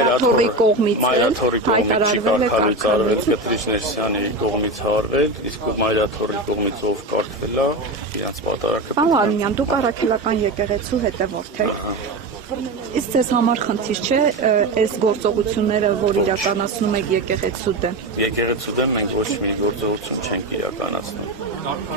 Մայրաթորի կողմից հայտարարվել է կարգավորվել, Կտրիչ Ներսյանի կողմից հարվել, իսկ Մայրաթորի կողմից ով կարգվել է, իրենց պատարակը։ Պարոն Արմյան, դուք առաքելական եկեղեցու հետևորդ եք։ Իսկ ձեզ համար խնդիր չէ այս գործողությունները, որ իրականացնում եք եկեղեցու դեմ։ Եկեղեցու դեմ մենք ոչ մի գործողություն չենք իրականացնում։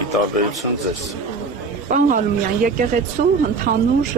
Ի տարբերություն ձեզ։ Պարոն Արմյան, եկեղեցու ընդհանուր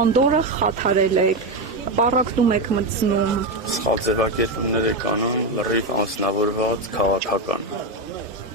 անդորը խաթարել եք, պառակտում եք մտցնում։ Սխալ ձևակերպումներ եք անում, լրիվ անձնավորված, քաղաքական։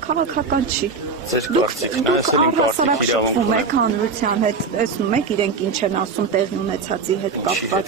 Քաղաքական չի։ Դուք առհասարակ շփվում եք հանրության հետ, տեսնում եք իրենք ինչ են ասում տեղի ունեցածի հետ կապված։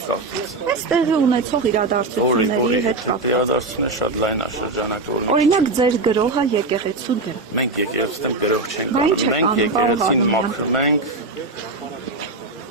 Այս տեղի ունեցող իրադարձությունների հետ կապված։ Իրադարձությունը շատ լայնաշրջանակ է։ Օրինակ ձեր գրողը եկեղեցու դեմ։ Մենք եկեղեցու դեմ գրող չենք անում, մենք եկեղեցին մաքրում ենք։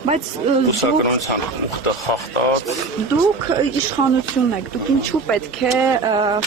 Բայց Կուսակրոնության ուխտը խախտած։ Դուք իշխանություն եք, դուք ինչու պետք է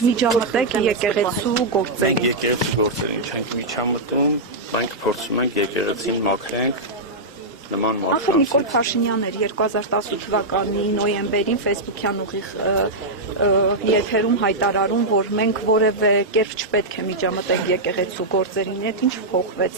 միջամտեք եկեղեցու գործերին։ Մենք եկեղեցու գործերին չենք միջամտում, մենք փորձում ենք եկեղեցին մաքրենք նման մարդկանց։ Ախր Նիկոլ Փաշինյանն էր 2018 թվականի նոյեմբերին Facebook-յան ուղիղ եթերում հայտարարում, որ մենք որևէ կերպ չպետք է միջամտենք եկեղեցու գործերին, այդ ինչ փոխվեց։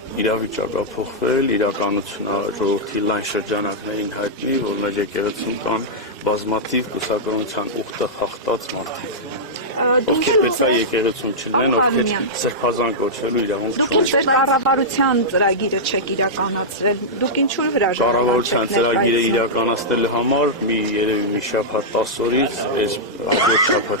Իրավիճակը փոխվել, իրականությունը ժողովրդի լայն շրջանակներին հայտնի, որ մեր եկեղեցում կան բազմաթիվ կուսակրոնության ուխտը խախտած մարդիկ։ Ովքեր պետք է եկեղեցում չլինեն, ովքեր սրբազան կոչվելու իրավունք չունեն։ Դուք ինչ կառավարության ծրագիրը չեք իրականացրել, դուք ինչու հրաժարվել եք։ Կառավարության ծրագիրը իրականացնելու համար երևի մի շաբաթ 10 օրից, այս հաջորդ շաբաթ,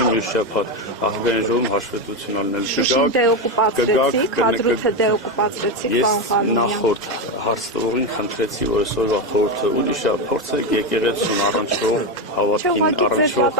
մյուս շաբաթ Ահագային ժողովում հաշվետվություն անելու Շուշին դեօկուպացրեցիք, Հադրութը դեօկուպացրեցիք, պարոն Խանոյան։ Նախորդ հարցտվողին խնդրեցի, որ այսօրվա խորհուրդը ուրիշ է, փորձեք եկեղեցուն առնչվող հավատքին առնչվող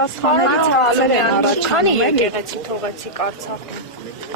Քանի եկեղեցի թողեցիք Արցախում։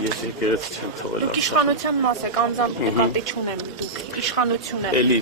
Ես եկեղեցի չեմ թողել։ Դուք իշխանության մաս եք, անձամբ նկատի չունեմ դուք իշխանություն եք։ Էլի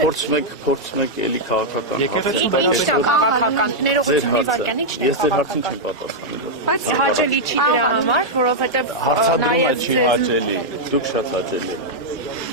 փորձում եք էլի քաղաքական։ Եկեղեցու բնավ քաղաքական ներողություն Իվակյան, ի՞նչն է քաղաքական։ Ես ձեր հարցին չեմ պատասխանել։ Բայց հաճելի չի դրա համար, որովհետև Հարցադրումը չի հաճելի, դուք շատ հաճելի եք։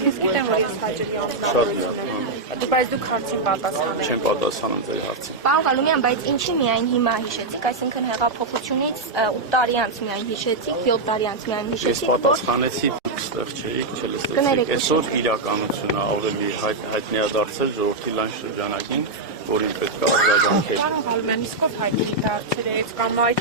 Ես գիտեմ, որ ես հաճելի Շատ անձնավորություն եմ։ Բայց դուք հարցին պատասխանեք։ Չեմ պատասխանում ձեր հարցին։ Պարոն Ղալումյան, բայց ինչի միայն հիմա հիշեցիք, այսինքն հեղափոխությունից 8 տարի անց միայն հիշեցիք, 7 տարի անց միայն Ես հիշեցիք, պատասխանեցի, դուք ստեղ չէիք, չլսեցիք։ Այսօր իրականությունը ավելի հայտնի է դարձել ժողովրդի լայն շրջանակին, որին պետք է արձագանքել։ Պարոն Ղալումյան, իսկ ով հայտնի դարձրեց կամ այդ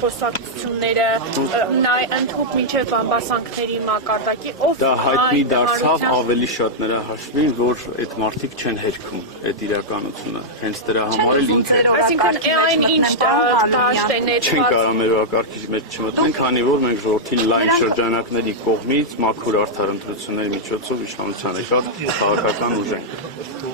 խոսակցությունները ընդհանուր մինչև բամբասանքների մակարդակի ով Դա հայտնի դարձավ ավելի շատ նրա հաշվին, որ այդ մարդիկ չեն հերքում այդ իրականությունը։ Հենց դրա համար էլ ինքը Այսինքն այն ինչ դաշտ է չեն կարող մեր օրակարգի մեջ չմտնեն, քանի որ մենք ժողովրդի լայն շրջանակների կողմից մաքուր արդար ընտրությունների միջոցով իշխանության եկած քաղաքական ուժ ենք։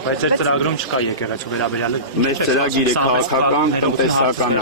Բայց այդ ծրագրում չկա եկեղեցու վերաբերյալը։ Մեր ծրագիրը քաղաքական, տնտեսական է։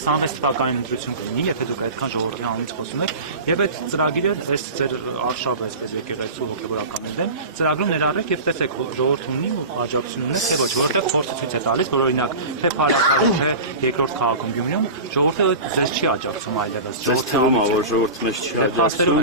26 թվականին ընտրություն կլինի, եթե դուք այդքան ժողովրդի անունից խոսում եք, եւ այդ ծրագիրը ձեր արշավը այսպես եկեղեցու հոգեվորականների դեմ ծրագրում ներառեք եւ տեսեք ժողովուրդը ունի ու աջակցություն ունի, թե ոչ, որտեղ փորձը ցույց է տալիս, որ օրինակ թե Փարաքարում, թե երկրորդ քաղաքում Գյումրիում ժողովուրդը ձեզ չի աջակցում այլևս։ Ձեզ թվում է, որ ժողովուրդը մեզ չի աջակցում։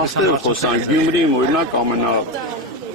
Հաստատ խոսանք Գյումրիում օրինակ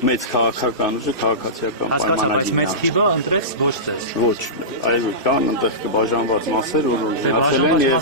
մեծ քաղաքական ուժը քաղաքացիական պայմանագիրն է։ Մեծ թիվը ընտրեց ոչ ձեզ։ Ոչ, այո, կան այնտեղ կբաժանված մասեր, որ ունեցել են եւ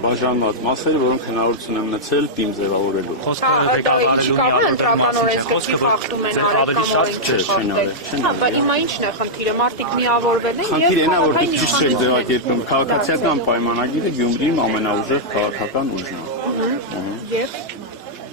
բաժանված մասեր, որոնք հնարավորություն են ունեցել թիմ ձևավորելու։ Խոսքը ղեկավարելու ավելի շատ չեն հիմա ի՞նչն է խնդիրը, մարդիկ միավորվել են եւ քաղաքային ձևակերպում քաղաքացիական պայմանագիրը Գյումրիում ամենաուժեղ քաղաքական ուժն է։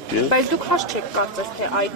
Բայց դուք հաշ չեք կարծես թե այդ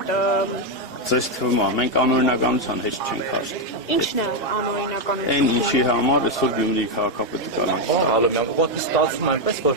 Ձեզ թվում է, մենք անօրինականության հետ չենք հաշտվում։ Ինչն է անօրինականությունը։ Այն ինչի համար այսօր Գյումրիի քաղաքապետարան է։ Ալոմյան, ուղղակի ստացվում այնպես, որ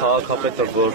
քաղաքապետը, որ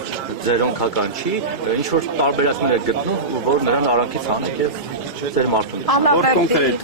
ձերոնքական չի, ինչ որ տարբերակներ է գտնում, որ նրան արանքից հանեք եւ ձեր մարդուն։ Որ կոնկրետ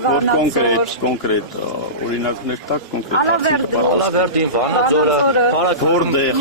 օրինակներ տակ կոնկրետ Ալավերդին, Վանաձորը, որտեղ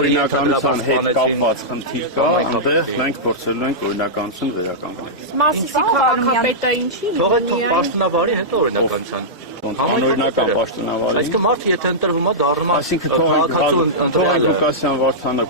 օրինականության հետ կապված խնդիր կա, այնտեղ մենք փորձելու ենք օրինականություն վերականգնել։ Մասիսի քաղաքապետը ինչի՞ Թողեք պաշտոնավարի հետո օրինականության։ Անօրինական պաշտոնավարի։ Այսինքն մարդը եթե ընտրվում է դառնում է Այսինքն թողեք Լուկասյան Վարդանը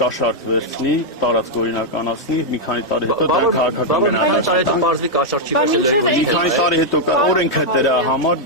կաշառք վերցնի, տարածք օրինականացնի, մի քանի տարի հետո դա քաղաքական գնահատական բարձրի կաշառք չի վերցնել։ Մի քանի տարի հետո օրենքը դրա համար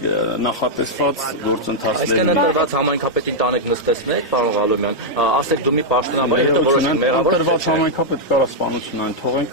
նախատեսված գործընթացներ Իսկ ընտրված համայնքապետին տանեք նստեցնեք, պարոն Ղալոմյան, ասեք դու մի պաշտոնավար հետո որոշեք մեղավոր։ Ընտրված համայնքապետ կարա սպանությունն թողենք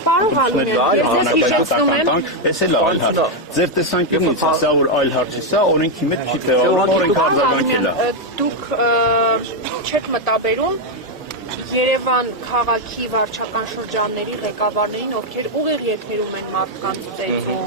Պարոն Ղալոմյան, ես հիշեցնում եմ, Էս էլ այլ հարց։ Ձեր տեսանկյունից սա որ այլ հարց է, սա օրենքի մեջ չի տեղավորվում, օրենքը արձագանքել է։ դուք չեք մտաբերում Երևան քաղաքի վարչական շրջանների ղեկավարներին, ովքեր ուղիղ եթերում են մարդկանց ծեծում,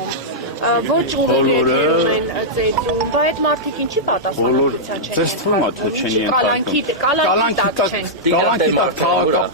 ոչ ուղիղ եթերում են ծեծում, բայց այդ մարդիկ ինչի պատասխանատվության չեն Ձեզ թվում է թե չեն ենթարկվում։ կալանքի տակ չեն։ Կալանքի տակ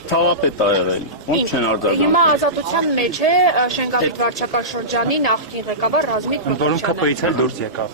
թաղապետ ա եղել։ Ոնց չեն արձագանքել։ Հիմա ազատության մեջ է Շենգավիթ վարչական շրջանի նախկին ղեկավար Ռազմիկ Որոնք Մկրտչյանը։ ԿՊ-ից էլ դուրս եկավ։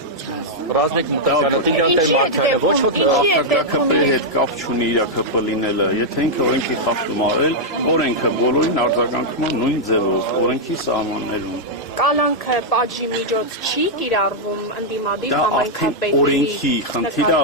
Ռազմիկ Մկրտչյանը դիգրատեր մարդը ոչ ոք ԿՊ-ի հետ կապ չունի իր ԿՊ լինելը։ Եթե ինքը օրենքի խախտում արել, օրենքը բոլորին արձագանքում է նույն ձևով, օրենքի սահմաններում։ Կալանքը պատժի միջոց չի կիրառվում ընդդիմադիր Դա արդեն համայնքապետերի օրենքի խնդիր է,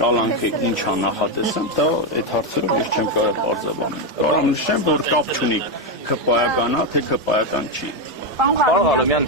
կալանքը ինչ է նախատեսում, դա այդ հարցերը ես չեմ կարող արձագանքել։ Կարող եմ նշեմ, որ կապ չունի ԿՊ-ական է, թե ԿՊ-ական չի։ Պարոն Ղալոմյան,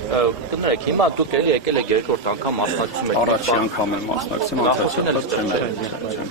կներեք, հիմա դուք էլի եկել եք երկրորդ անգամ մասնակցում եք։ Առաջի անգամ եմ մասնակցում, Նախորդին էլ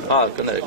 հա, կներեք։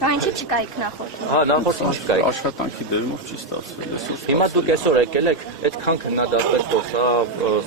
Դա ինչի չկայիք նախորդին։ Հա, նախորդին չկայիք։ Աշխատանքի դերումով չի ստացվել այսօր։ Հիմա դուք այսօր եկել եք, այդքան քննադատվեց, որ սա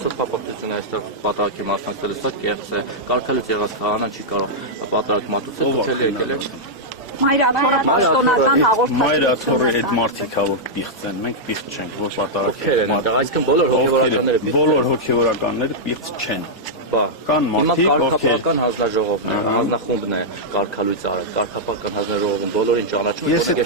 սրբապատությունը այստեղ պատահակի մասնակցել է, սա կեղծ է, կարգելուց եղած քահանան չի կարող պատրաստ մատուցել, դուք էլի եկել եք։ Մայրաթորը պաշտոնական հաղորդաշրջություն։ Մայրաթորը այդ մարդիկա որ պիղծ են, մենք պիղծ չենք, ոչ պատահական։ Այսինքն բոլոր հոգևորականները բոլոր հոգևորականները պիղծ չեն։ Բա, Կան հիմա մարդիկ, կարգապահական հանձնաժողովն է, հանձնախումբն է կարգալույց արել, կարգապահական հանձնաժողովում բոլորին ճանաչում։ Ես այդ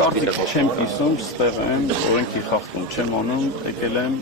կարգը չեմ կիսում, ստեղ եմ, օրենքի խախտում չեմ անում, եկել եմ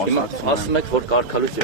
Հիմա ասում եք, որ կարգալույց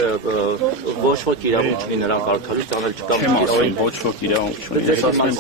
ոչ ոք իրավունք չունի նրան կարգալույց անել չկա։ Չեմ ասում ոչ ոք իրավունք չունի։ Ես ասում եմ,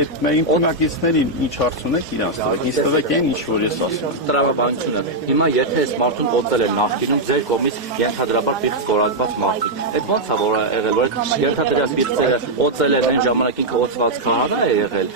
այդ մեր ինքնակիցներին ինչ հարց ունեք իրանց տվեք, ինձ տվեք այն ինչ որ ես ասում։ Տրամաբանությունը։ Հիմա եթե այս մարդուն օծել են նախկինում ձեր կողմից ենթադրաբար պիղծ կորակված մարդիկ։ Այդ ո՞նց է որ ա եղել, որ ենթադրած պիղծը օծել են այն ժամանակ ինքը օծված քահանա է եղել։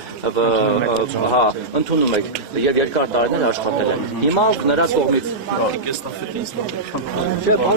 Հա, ընդունում եք եւ երկար տարիներ աշխատել են։ Հիմա նրա կողմից Չէ, բան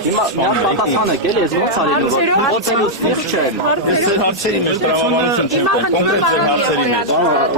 Հիմա նա պատասխան եք, էլի, ես ո՞նց արել եմ, օծելուց դուրս չեմ։ Ես ձեր հարցերի մեջ տրամաբանություն չեմ կողմ, կոնկրետ ձեր հարցերի մեջ։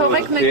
Թողեք մեկ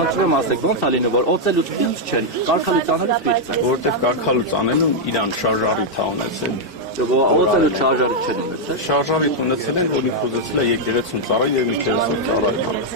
Խնդրեմ ասեք, ո՞նց է լինում, որ օծելուց դուրս չեն, կարգալույց անելուց դուրս են։ Որտեվ կարգալույց անելուն իրան շարժարիթ է ունեցել։ Օծելուց շարժարիթ չեն ունեցել։ Շարժարիթ ունեցել են, որին խոզեցել է եկեղեցուն ծառայ եւ եկեղեցուն ծառայ։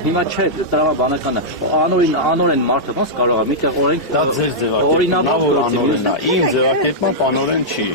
Հիմա չէ, տրամաբանականը անօրեն մարդը ոնց կարող է, մի տեղ օրենք Դա ձեր ձևակերպումն է, որ անօրեն է։ Իմ ձևակերպմամբ անօրեն չի։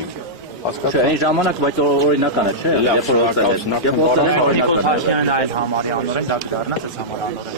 Չէ, այն ժամանակ բայց օրինական է, չէ՞։ Երբ որ օծել են, երբ օծել են օրինական է։ Այն այն համարի անորեն դա դառնաց այս համար անորեն։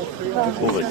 Ո՞վ է։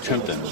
Չեմ տենում։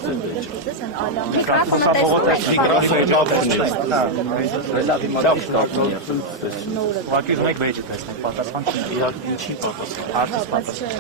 Ուղղակի մեկ վեճը տեսնենք, պատասխան չունի։ Իհարկե ինչի պատասխան։ Արդյոք պատասխան։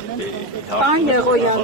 Պարոն Եղոյան,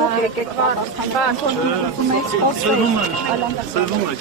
դուք եկեք պատասխան։ Սրվում եք։